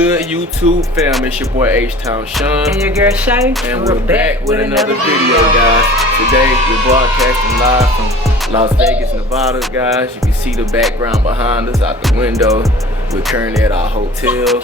good, YouTube fam? It's your boy H-Town Sean. And your girl Shay. And we're back with another video, guys. Today, we're broadcasting live from Las Vegas, Nevada, guys. You can see the background behind us out the window. We're currently at our hotel,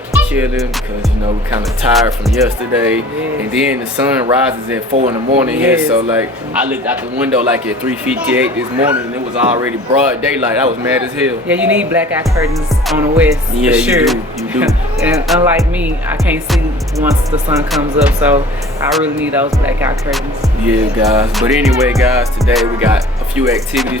chilling because, you know, we're kind of tired from yesterday. Yes. And then the sun rises at 4 in the morning here. So, like, I looked out the window like at 3:58 this morning and it was already broad daylight. I was mad as hell. Yeah, you need blackout curtains on the west. Yeah, for sure. You do. And unlike me, I can't see once the sun comes up, so I really need those blackout curtains. Yeah, guys. But anyway, guys, today we got a few activities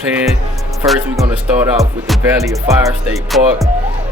planned. First, we're gonna start off with the Valley of Fire State Park.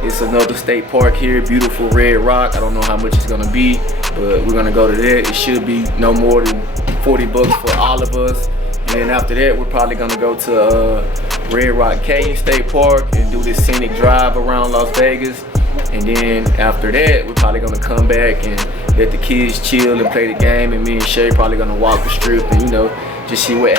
It's another state park here, beautiful red rock. I don't know how much it's gonna be, but we're gonna go to that. It should be no more than 40 bucks for all of us. And then after that, we're probably gonna go to Red Rock Canyon State Park and do this scenic drive around Las Vegas. And then after that, we're probably gonna come back and let the kids chill and play the game. And me and Shay probably gonna walk the strip and, you know, just see what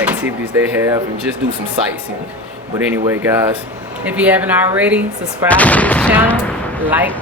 activities they have and just do some sightseeing. But anyway, guys, if you haven't already, subscribe to this channel, like,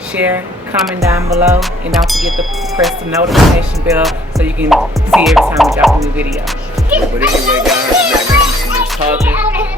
share, comment down below, and don't forget to press the notification bell so you can see every time we drop a new video. But anyway, guys, we're not gonna do too much talking.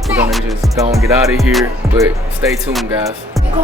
We're gonna just go and get out of here. But stay tuned, guys.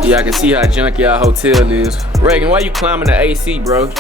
Yeah, I can see how junky our hotel is. Reagan, why you climbing the AC, bro?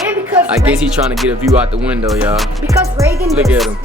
I guess he's trying to get a view out the window, y'all. Because Reagan look at him.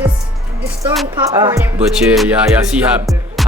Just throwing popcorn everywhere. But yeah, y'all see how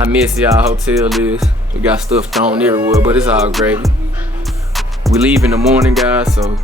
messy our hotel is. We got stuff thrown everywhere, but it's all gravy. We leave in the morning, guys, so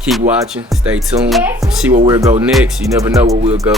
keep watching, stay tuned, see where we'll go next. You never know where we'll go.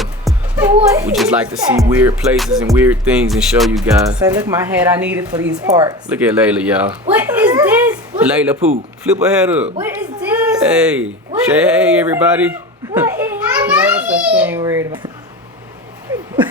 We just like to see weird places and weird things and show you guys. Say, look my hat I needed for these parks. Look at Layla, y'all. What is this? Layla Pooh, flip her head up. What is this? Hey, say hey, everybody. What is this? She ain't worried about it.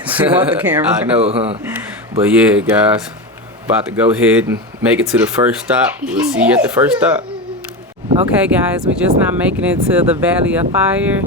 She want the camera. I know, huh? But yeah, guys, about to go ahead and make it to the first stop. We'll see you at the first stop. Okay, guys, we just now making it to the Valley of Fire.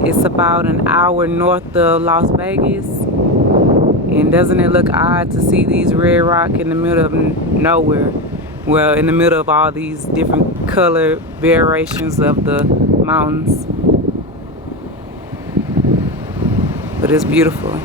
It's about an hour north of Las Vegas. And doesn't it look odd to see these red rock in the middle of nowhere? Well, in the middle of all these different color variations of the mountains. But it's beautiful.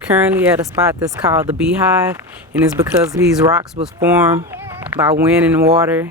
Currently at a spot that's called the Beehive, and it's because these rocks was formed by wind and water,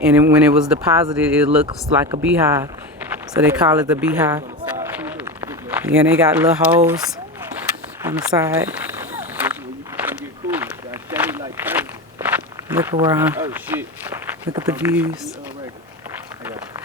and when it was deposited it looks like a beehive, so they call it the Beehive. Yeah, and they got little holes on the side. Look around. Look at the views.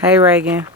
Hey, Reagan.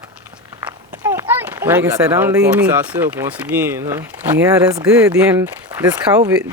Reagan said, "Don't leave me." Once again, huh? Yeah, that's good. Then this COVID,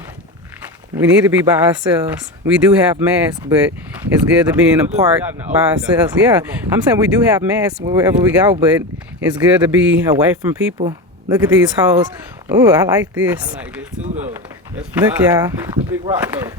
we need to be by ourselves. We do have masks, but it's good to be in the park by ourselves. Yeah, I'm saying we do have masks wherever we go, but it's good to be away from people. Look at these holes. Ooh, I like this. I like this too, though. That's look, y'all. The big rock, though.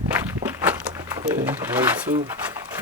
Yeah, 1, 2.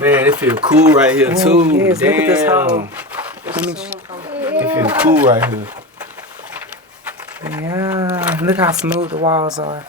Man, it feels cool right here too. Yes, damn. Look at this hole. It feels cool right here. Yeah, look how smooth the walls are.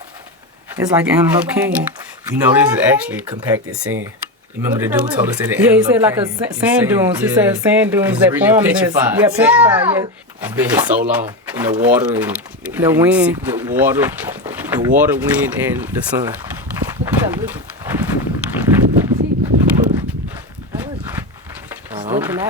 It's like Antelope Canyon. You know, this is actually compacted sand. You remember the dude told us that? Yeah, he said like a sand dunes. He said sand dunes that really form this. petrified. Yeah, petrified. Yeah. It's been here so long. In the water and the wind. The water, wind, and the sun.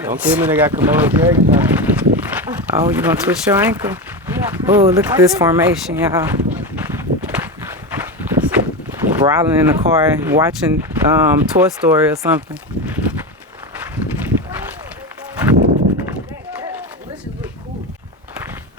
Don't tell me they got Komodo dragons. Oh, you gonna twist your ankle? Oh, look at this formation, y'all. Riding in the car, watching Toy Story or something.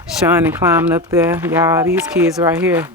Sean and climbing up there, y'all. These kids right here,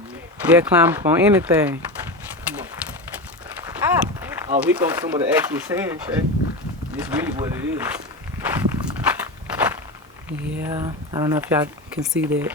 they'll climb up on anything. Oh, we got some of the actual sand, Shay. It's really what it is. Yeah, I don't know if y'all can see that.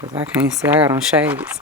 Cause I can't see, I got on shades.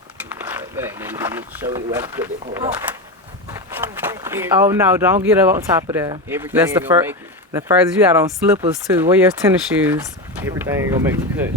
Oh no, don't get up on top of that. That's the first. The furthest you got on slippers too. Wear your tennis shoes. Everything ain't gonna make the cut.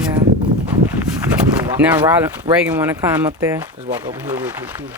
Yeah. Now Reagan wanna climb up there. Let's walk over here real quick too.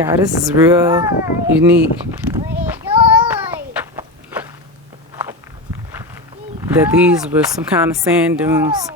Yeah, this is real unique. That these were some kind of sand dunes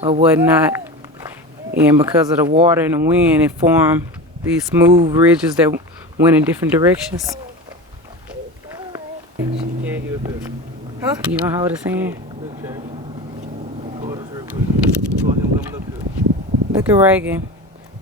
or whatnot. And because of the water and the wind, it formed these smooth ridges that went in different directions. Huh? You gonna hold his hand? Look at Reagan.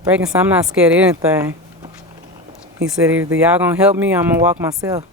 Reagan said, I'm not scared of anything. He said, either y'all gonna help me or I'm gonna walk myself.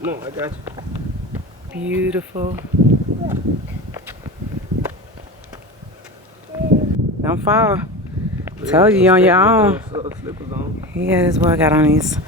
Come on, I got you. Beautiful. Don't fall. Tell you on your own. Yeah, that's what I got on these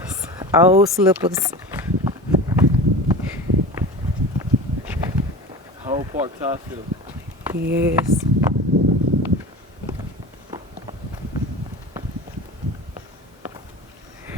old slippers. Whole park top field. Yes.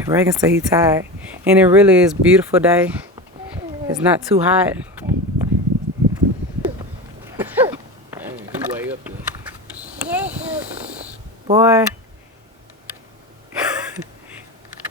Reagan said he tired. And it really is a beautiful day. It's not too hot. Dang, he way up there. Boy.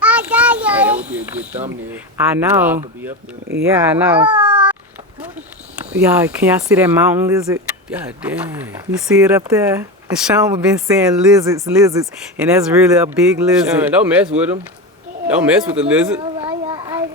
I got you. Hey, that would be a good thumbnail. I know. Could be up there. Yeah, I know. Y'all, can y'all see that mountain lizard? God damn. You see it up there? And Sean been saying lizards, lizards, and that's really a big lizard. Sean, don't mess with him. Don't mess with the lizard.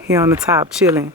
He on the top chilling.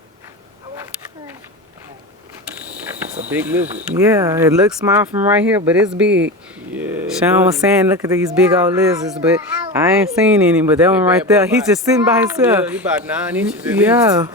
It's a big lizard. Yeah, it looks small from right here, but it's big. Yeah. Sean was saying, look at these big old lizards, but I ain't seen any, but that one right there, he's just sitting by Yeah, himself. he about 9 inches at Yeah, least.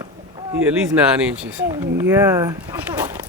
He at least 9 inches. yeah,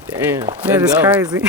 Damn. that is crazy.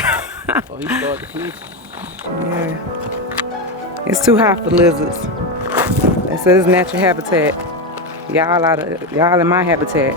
Oh, he started to flinch. Yeah, it's too hot for lizards. They said it's natural habitat. Y'all in my habitat.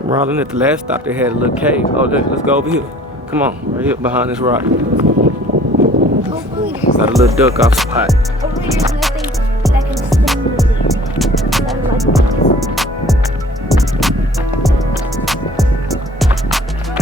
Rolling at the last stop, they had a little cave. Oh, let's go over here. Come on, right here behind this rock. Hopefully there's, Got a little duck off spot. hopefully there's nothing that can sting me there.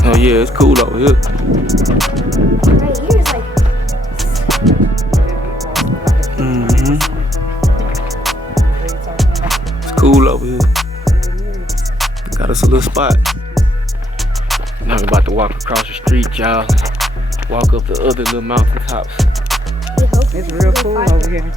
Oh yeah, it's cool over here. Right here is like, It's cool over here. Got us a little spot. Now we're about to walk across the street, y'all. Walk up the other little mountain tops. It's real cool over here.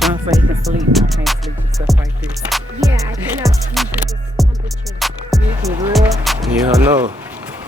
Sean said he can sleep. I can't sleep with stuff like this. yeah, I cannot sleep at this temperature. You can grill. Yeah, I know.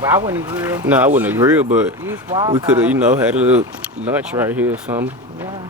Well, I wouldn't grill. No, I wouldn't grill, but Use wild we could have, fire. you know, had a little lunch right here or something. Yeah.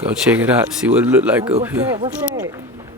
Go check it out, see what it look like up What's here. that? What's that?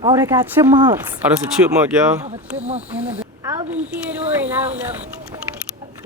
Oh, they got chipmunks. Oh, that's a chipmunk, y'all. Have a chipmunk in it. Alvin Theodore and I don't know.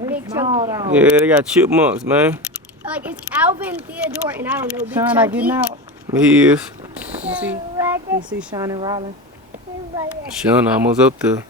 Big Small chunky. though. Yeah, they got chipmunks, man. Like it's Alvin Theodore and I don't know. Big Sean not chunky. getting out. He is. You see Sean and Rolling? Sean almost up there.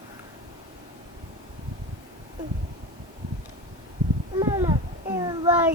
I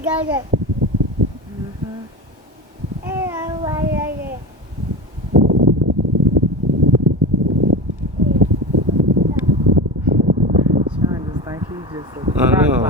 know.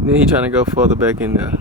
Then he trying to go further back in there.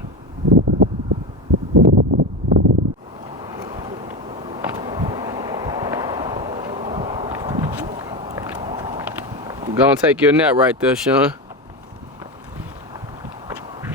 Gonna take your nap right there, Sean.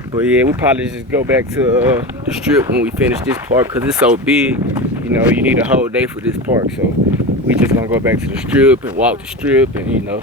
But yeah, we probably just go back to the strip when we finish this park, cause it's so big. You know, you need a whole day for this park, so we just gonna go back to the strip and walk the strip, and you know,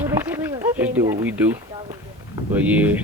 just do what we do. But yeah,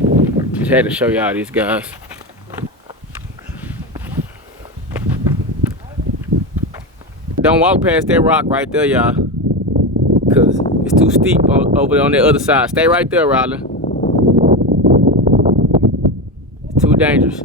just had to show y'all this, guys. Don't walk past that rock right there, y'all, cause it's too steep over on the other side. Stay right there, Rylan. It's too dangerous.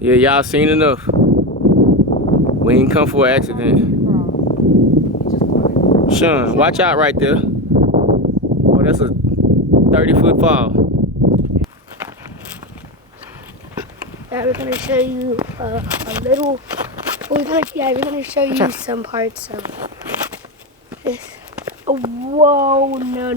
Yeah, y'all seen enough. We ain't come for an accident. Sean, watch out right there. Oh, that's a 30-foot fall. Now we're gonna show you a little. We're gonna show you some parts of this. Oh, whoa, no.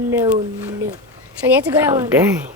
So you have to go down. Oh, dang.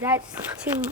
That's too.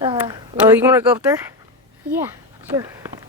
Oh, you wanna go up there? Yeah, sure.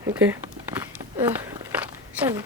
Okay. Show me.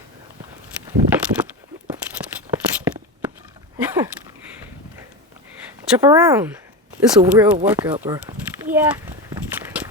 Jump around. This is a real workout, bro. Yeah.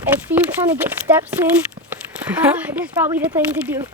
If you're trying to get steps in, that's probably the thing to do.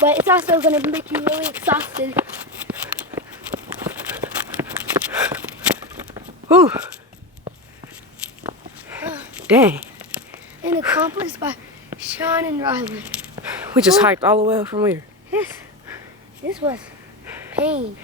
But it's also gonna make you really exhausted. Whew. Dang. And accomplished by Sean and Riley. We just hiked all the way up from here. This was pain.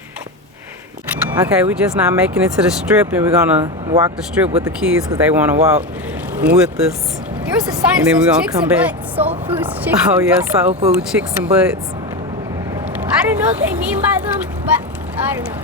Okay, we just not making it to the strip, and we're gonna walk the strip with the kids because they want to walk with us. There was a sign And that then we're says gonna chicks come and back. butts, soul foods, chicks Oh and yeah, butts. soul food, chicks and butts. I don't know what they mean by them, but I don't know.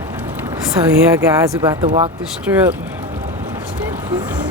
So yeah, guys, we about to walk the strip. Nice and Gucci.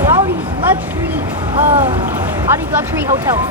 And all these luxury hotels.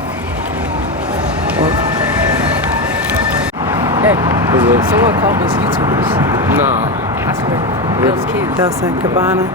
Hey, What's up? someone called us YouTubers. Nah. I swear. Those kids. Dolce & Gabbana, I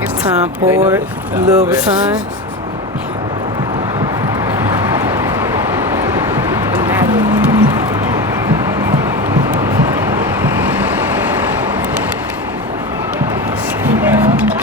guess Tom Ford, Louis Vuitton.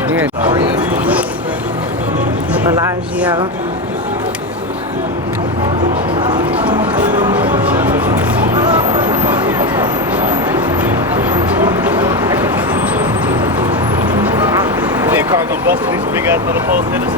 Yeah. Bellagio. Hey, car gonna bust these big ass little post hitters?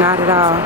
Not at all.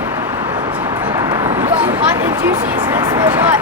Hot and juicy, so that smells hot.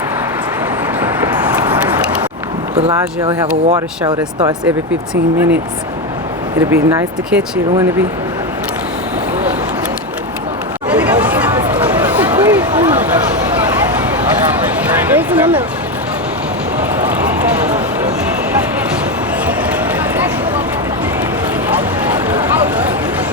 Bellagio have a water show that starts every 15 minutes. It'll be nice to catch it, wouldn't it be? Where's the memo?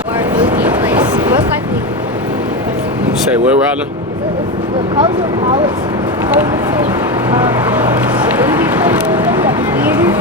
Or a movie place, most likely. Say what, Rylan? The colors of Paul's a movie place, a theater.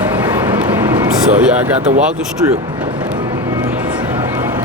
So yeah, I got to walk the strip.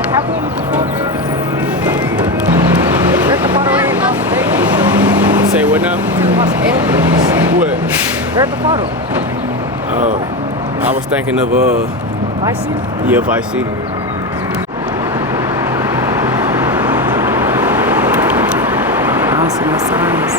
How can you Say what now? What? They're at the photo. I was thinking of Vice City? yeah, Vice City. I don't see no signs.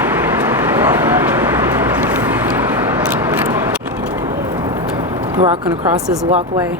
Walking across this walkway.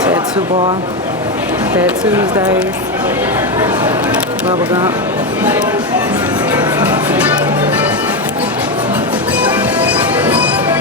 Tattoo bar. Tattoos days. Bubble gum.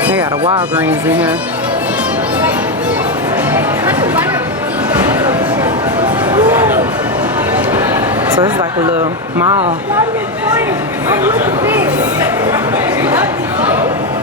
They got a Walgreens in here. So it's like a little mall.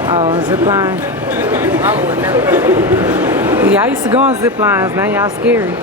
Oh, zip line. Yeah, I used to go on zip lines. Now y'all scary.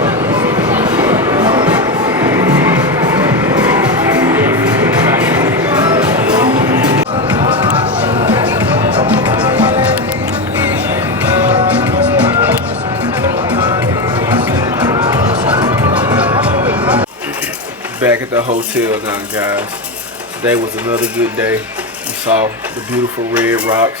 Back at the hotel now, guys. Today was another good day. We saw the beautiful red rocks.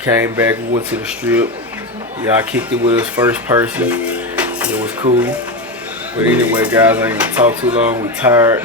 Came back, we went to the strip. Y'all kicked it with us first person. It was cool. But anyway, guys, I ain't gonna talk too long. We tired.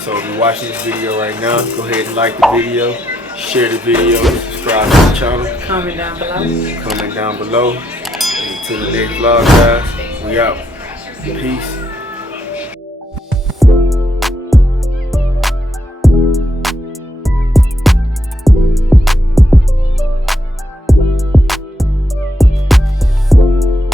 So if you're watching this video right now, go ahead and like the video, share the video, subscribe to the channel. Comment down below. Comment down below. And until the next vlog, guys, we out. Peace.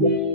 Thank you.